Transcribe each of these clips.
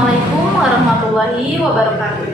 Assalamualaikum warahmatullahi wabarakatuh.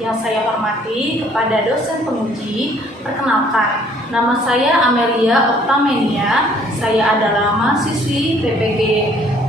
Yang saya hormati kepada dosen penguji, perkenalkan, nama saya Amelia Oktamenia. Saya adalah mahasiswi PPG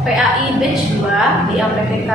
PAI Batch 2 di LPTK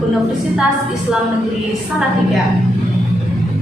Universitas Islam Negeri Salatiga.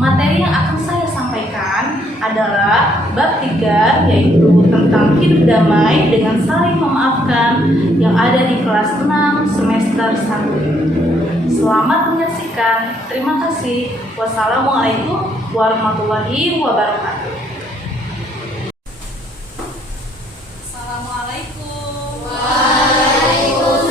Materi yang akan saya sampaikan adalah bab 3, yaitu tentang hidup damai dengan saling memaafkan, yang ada di kelas 6 semester 1. Selamat menyaksikan. Terima kasih. Wassalamualaikum warahmatullahi wabarakatuh. Assalamualaikum.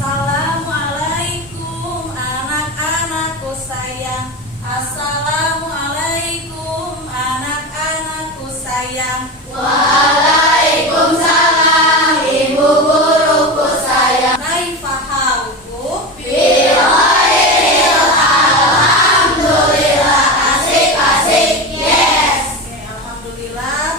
Assalamualaikum anak-anakku sayang. Assalamualaikum anak-anakku sayang. Waalaikumsalam ibu guruku sayang. Kaifa halukum? Bikhair, alhamdulillah. Asik. Yes. Oke, alhamdulillah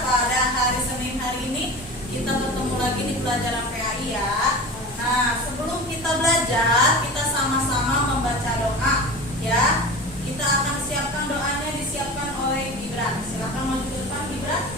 pada hari Senin hari ini kita bertemu lagi di pelajaran PAI ya. Nah, sebelum kita belajar, kita sama-sama membaca doa ya. Kita akan siapkan doanya, disiapkan oleh Gibran. Silakan maju ke depan Gibran.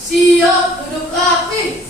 Siap duduk rapi.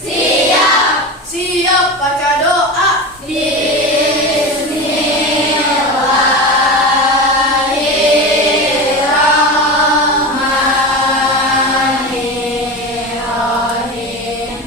Siap baca doa. Bismillahirrahmanirrahim.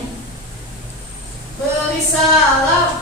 Beri salam.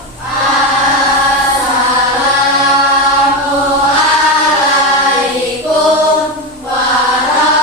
Assalamualaikum warahmatullahi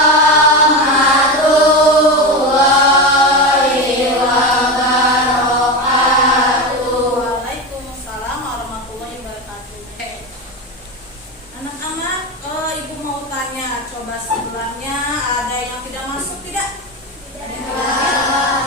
wabarakatuh. Waalaikumsalam warahmatullahi wabarakatuh. Anak-anak, ibu mau tanya, coba sebelahnya ada yang tidak masuk tidak? Ada yang tidak?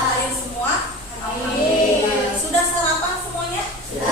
Ayo semua. Alhamdulillah. Sudah sarapan semuanya? Sudah.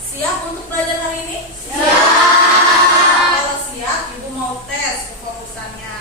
Siap untuk belajar hari ini? Kalau siap, ibu mau tes kefokusannya.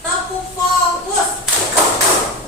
Tepuk fokus.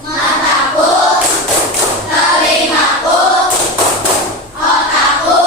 Mataku, telingaku, otakku,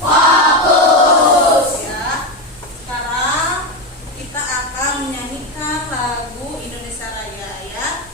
fokus. Ya. Sekarang kita akan menyanyikan lagu Indonesia Raya ya.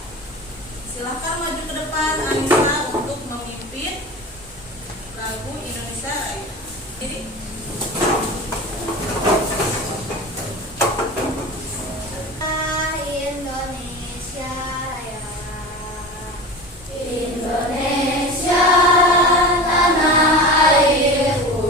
Silahkan maju ke depan Anissa untuk memimpin lagu Indonesia Raya. Jadi Indonesia Raya. Indonesia tanah airku,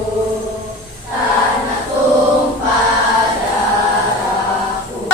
tanah tumpah darahku.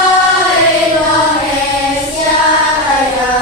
Indonesia Raya.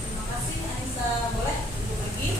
terima kasih Anissa, boleh ibu lagi.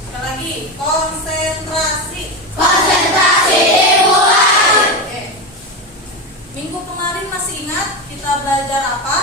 Sekali lagi, konsentrasi. Konsentrasi dimulai. Oke. Minggu kemarin masih ingat kita belajar apa?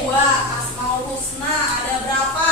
Dua, Asmaul Husna ada berapa?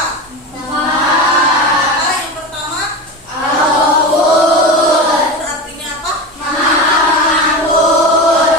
Apa yang pertama? Al-Ghafur artinya apa?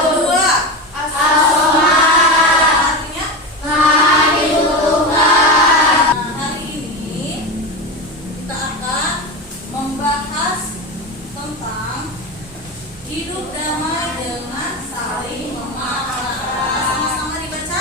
Kedua, artinya? Nah, hari ini kita akan membahas tentang hidup damai dengan saling memaafkan. Sama-sama dibaca.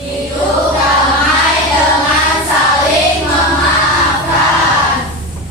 Hidup damai dengan saling memaafkan.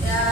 Ya,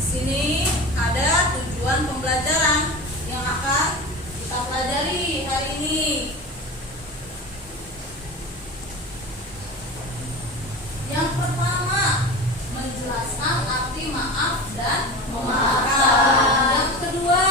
sini ada tujuan pembelajaran yang akan kita pelajari hari ini. Yang pertama, menjelaskan arti maaf dan memaafkan. Yang kedua,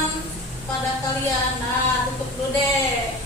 ucapan pada kalian. Nah, tutup dulu deh.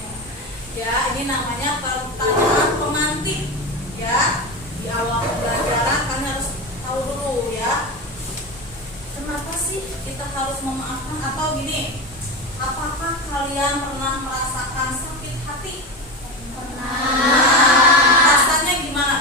Ya, ini namanya pertanyaan pemantik. Ya, di awal pembelajaran kalian harus tahu dulu ya. Kenapa sih kita harus memaafkan atau gini? Apakah kalian pernah merasakan sakit hati? Rasanya gimana?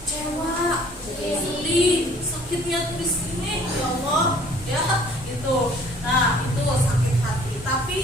Kecewa, sedih, sakitnya tuh di sini, ya Allah, ya itu. Nah, itu sakit hati. Tapi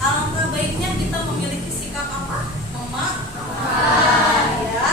alangkah baiknya kita memiliki sikap apa? Memaafkan, ya.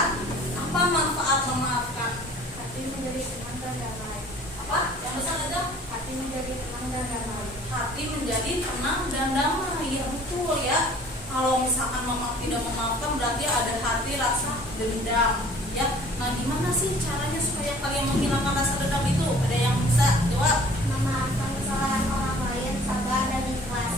Apa manfaat memaafkan? Hati menjadi tenang dan damai. Apa? Yang besar aja. Hati menjadi tenang dan damai. Hati menjadi tenang dan damai, ya betul ya. Kalau misalkan tidak memaafkan berarti ada hati rasa dendam, ya. Nah, gimana sih caranya supaya kalian menghilangkan rasa dendam itu? Ada yang bisa jawab? Memaafkan kesalahan orang lain, sabar dan ikhlas.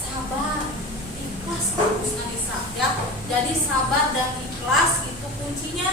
Sabar, ikhlas, bagus Nisa, ya. Jadi sabar dan ikhlas itu kuncinya,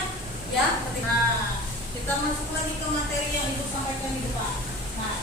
ya. Nah, kita masuk lagi ke materi yang Ibu sampaikan di depan. Nah,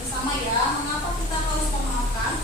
bersama ya, mengapa kita harus memaafkan?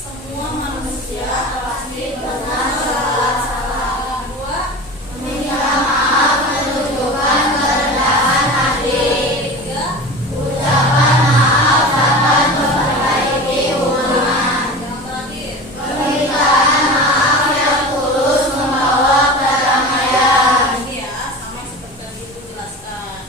Semua manusia pasti pernah berbuat salah. Kedua, Meminta maaf menunjukkan kerendahan hati. ketiga, Ucapan maaf dapat memperbaiki hubungan. yang terakhir. Permintaan maaf yang tulus membawa perdamaian. Ini ya, sama seperti yang Ibu jelaskan.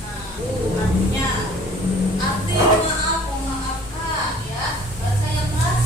Nah, artinya arti maaf memaafkan, ya. Baca yang keras.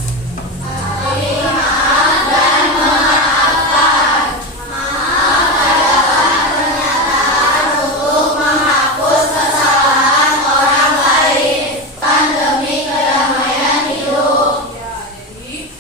Arti maaf dan memaafkan. Maaf adalah pernyataan untuk menghapus kesalahan orang lain dan demi kedamaian hidup. Ya, jadi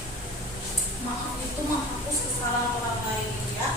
maaf itu menghapus kesalahan orang lain, ya.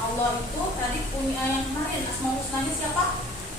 Allah itu tadi punya yang kemarin Asmaul Husnanya siapa?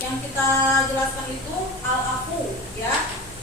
Yang kita jelaskan itu Al-Afu, ya.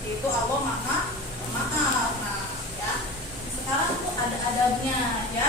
Itu Allah Maha Pemaaf. Nah, ya. Sekarang tuh ada adabnya, ya.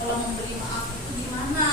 Kalau memberi maaf itu gimana?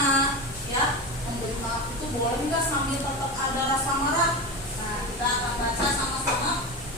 Ya, memberi maaf itu boleh nggak sambil tetap ada rasa marah? Nah, kita akan baca sama-sama.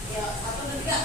Ya, 1, 2, 3.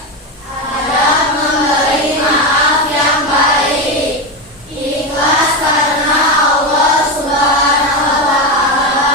Ada memberi maaf yang baik, ikhlas karena Allah Subhanahu wa Ta'ala,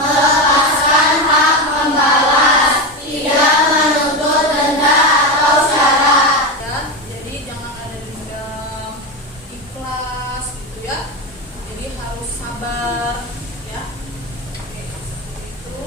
melepaskan hak membalas, tidak menuntut denda atau syarat. Ya, jadi jangan ada dendam, ikhlas gitu ya. Jadi harus sabar, ya. Oke, seperti itu.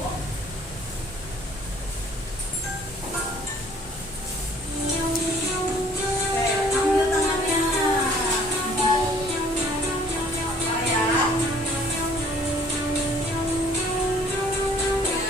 Oke, ambil tangannya. Apa ya?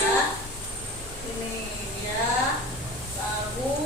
Ya, ini ya. Lagu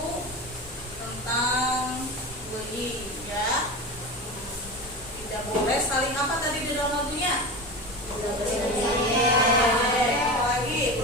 tentang beli, ya. Tidak boleh saling apa tadi di dalam lagunya? Tidak boleh. Apa lagi?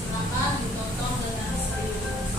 Silakan ditonton dengan serius.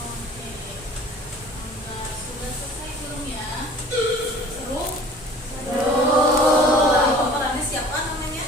Oke. Nah, sudah selesai belum ya? Seru? Pemerannya siapa namanya?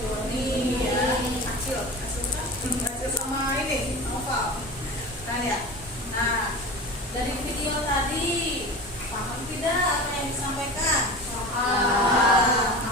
Doni, ya. Acil kan? Acil sama ini, Noval. Nah, ya. Nah, dari video tadi paham tidak apa yang disampaikan? Paham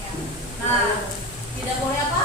ya. Nah, tidak boleh apa?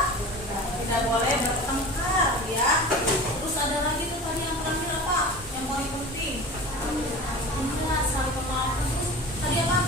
Tidak boleh bertengkar, ya. Terus ada lagi tuh tadi yang terakhir apa? Yang paling penting. Enggak, saling memaafkan. Terus tadi apa?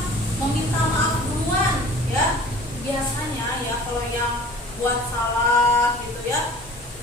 Meminta maaf duluan, ya. Biasanya ya kalau yang buat salah gitu ya,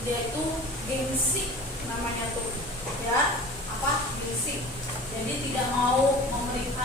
dia itu gengsi namanya tuh, ya. Apa? Gengsi. Jadi tidak mau meminta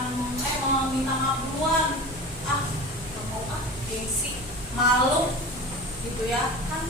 maaf duluan. Nggak mau gengsi, malu gitu ya. Kan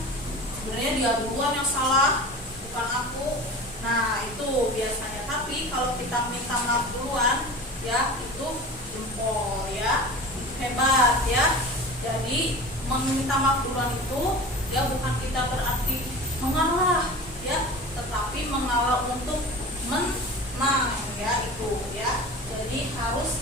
sebenarnya dia duluan yang salah, bukan aku. Nah, itu biasanya. Tapi kalau kita minta maaf duluan, ya, itu jempol, ya. Hebat, ya. Jadi meminta maaf duluan itu ya bukan kita berarti mengalah, ya, tetapi mengalah untuk menang, ya, itu, ya. Jadi harus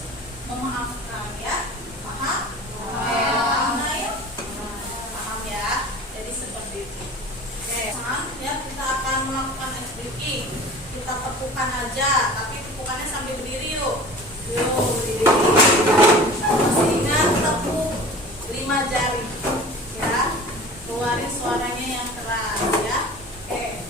memaafkan, ya.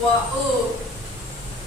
2U.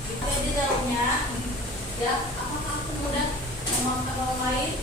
Itu aja jawabnya. Ya, apakah aku mudah memaafkan orang lain?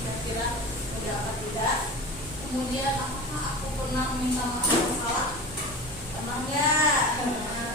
Kira-kira mudah apa tidak? Kemudian apakah aku pernah meminta maaf kalau salah? Pernah nggak?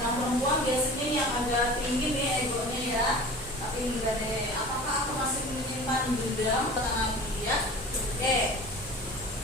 Nah, perempuan biasanya yang agak tinggi nih egonya ya. Tapi enggak deh. Apakah aku masih menyimpan dendam tentang dia? Oke.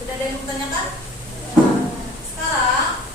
Sudah ada yang bertanyakan? Sekarang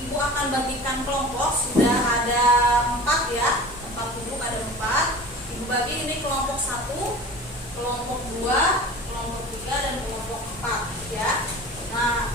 Ibu akan bagikan kelompok. Sudah ada 4 ya. Tempat duduk ada 4. Ibu bagi ini kelompok 1, kelompok 2, kelompok 3 dan kelompok 4 ya. Nah,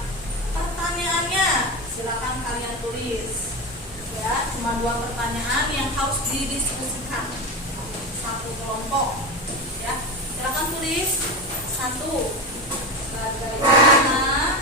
pertanyaannya silakan kalian tulis ya. Cuma 2 pertanyaan yang harus didiskusikan satu kelompok ya. Silakan tulis. 1, bagaimana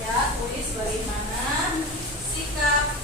ya, tulis bagaimana sikap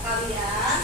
kalian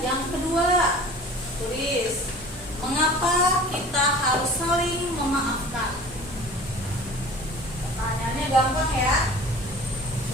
yang kedua. Tulis mengapa kita harus saling memaafkan. Pertanyaannya gampang ya,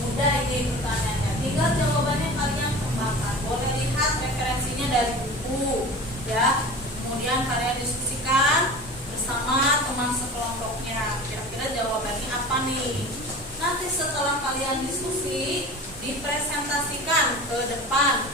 mudah ini pertanyaannya, tinggal jawabannya kalian kembangkan. Boleh lihat referensinya dari buku ya. Kemudian kalian diskusikan bersama teman sekelompoknya. Kira-kira jawabannya apa nih? Nanti setelah kalian diskusi, dipresentasikan ke depan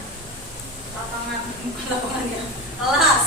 lapangan, bukan lapangan ya, kelas.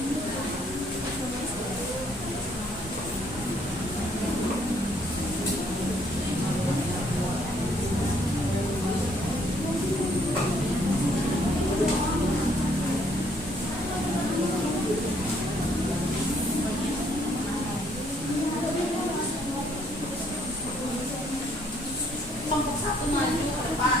Kelompok 1 maju ke depan.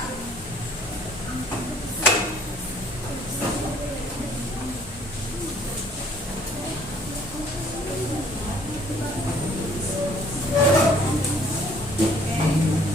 Oke,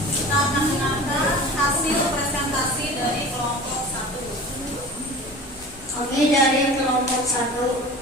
kita akan dengarkan hasil presentasi dari kelompok 1. Kami dari kelompok 1.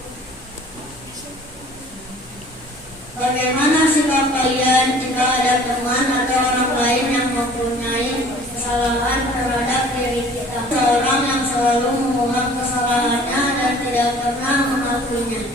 Bagaimana sikap kalian jika ada teman atau orang lain yang mempunyai kesalahan terhadap diri kita? Seorang yang selalu mengulang kesalahannya dan tidak pernah mengakuinya.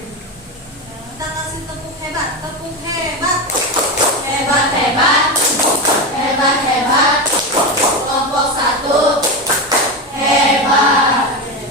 Kita kasih tepuk hebat, tepuk hebat. Hebat, hebat. Hebat, hebat. Kelompok 1. Hebat.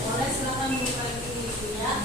Boleh silakan buka ibunya.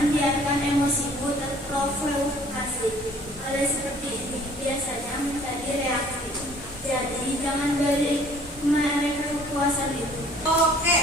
Biarkan emosiku terprovokasi oleh seperti ini biasanya menjadi reaksi. Jadi jangan beri mereka kekuasaan itu. Oke.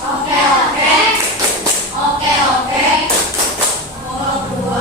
Oke, oke. Oke, oke. Kelompok 2.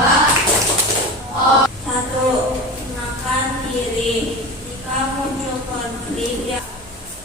1. Menekan diri. Jika muncul konflik ya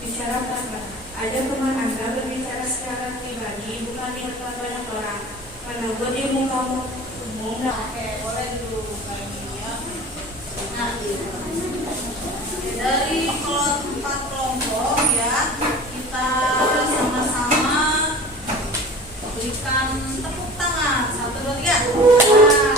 Bicara tanpa ada teman Anda berbicara secara pribadi, bukan di depan banyak orang. Menegur di muka umum. Oke, boleh dulu buka ibunya. Nah, dari 4 kelompok ya, kita sama-sama berikan tepuk tangan. 1, 2, 3. Nah.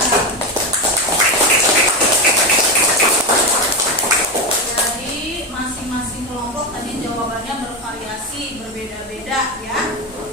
Jadi masing-masing kelompok tadi jawabannya bervariasi, berbeda-beda ya.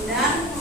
Dan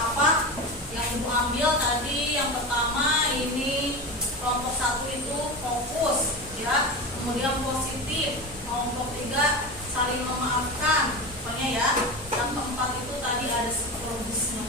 apa yang ibu ambil tadi, yang pertama ini kelompok 1 itu fokus ya, kemudian positif, kelompok 3 saling memaafkan, pokoknya ya. Yang keempat itu tadi ada psikologisnya.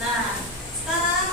Nah, sekarang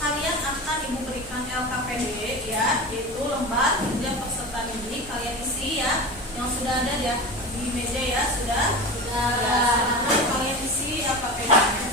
kalian akan ibu berikan LKPD ya, yaitu lembar kerja peserta didik. Kalian isi ya, yang sudah ada ya di meja ya, sudah. Nah, kalian isi LKPD-nya.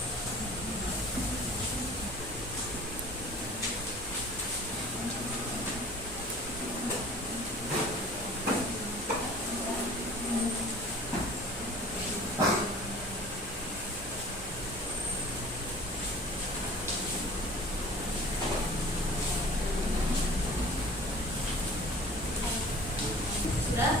sudah?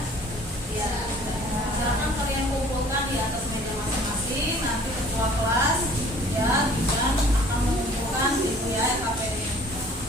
Ya. Silakan kalian kumpulkan di atas meja masing-masing. Nanti ketua kelas ya Bidan akan mengumpulkan itu ya KPD.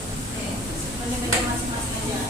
Oke, simpan di meja masing-masing aja.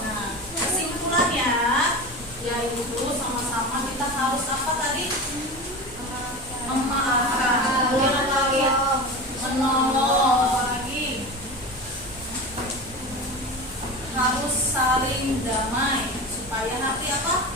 Nah, kesimpulannya yaitu sama-sama kita harus apa tadi? Memaafkan, menolong, lagi harus saling damai supaya hati apa?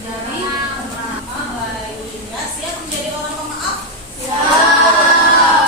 Jadi baik ya. Siap menjadi orang pemaaf?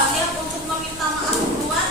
Siap untuk meminta maaf duluan?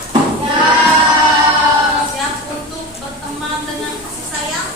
Siap untuk berteman dengan kasih sayang?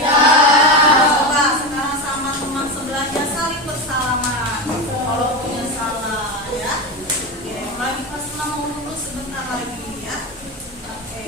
Coba sekarang sama teman sebelahnya saling bersalaman kalau punya salah ya. Oke, lagi kelas 6 mau lulus sebentar lagi ya. Oke.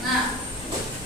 Nah,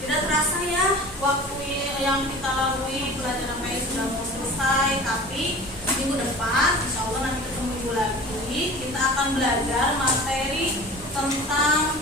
tidak terasa ya waktu yang kita lalui pelajaran PAI sudah mau selesai, tapi minggu depan insya Allah nanti ketemu minggu lagi kita akan belajar materi tentang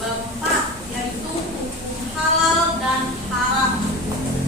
bab 4 yaitu hukum halal dan haram.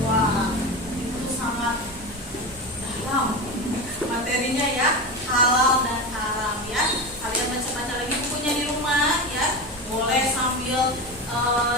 Wah, itu sangat dalam materinya ya, halal dan haram ya. Kalian baca-baca lagi bukunya di rumah ya. Boleh sambil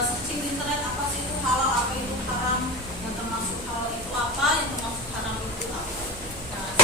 searching di internet apa sih itu halal, apa itu haram, yang termasuk halal itu apa, yang termasuk haram itu apa. Nah,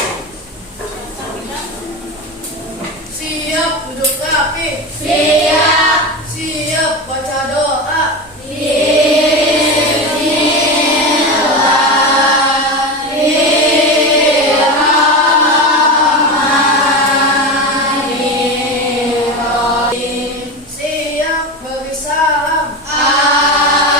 Siap, duduk rapi. Siap.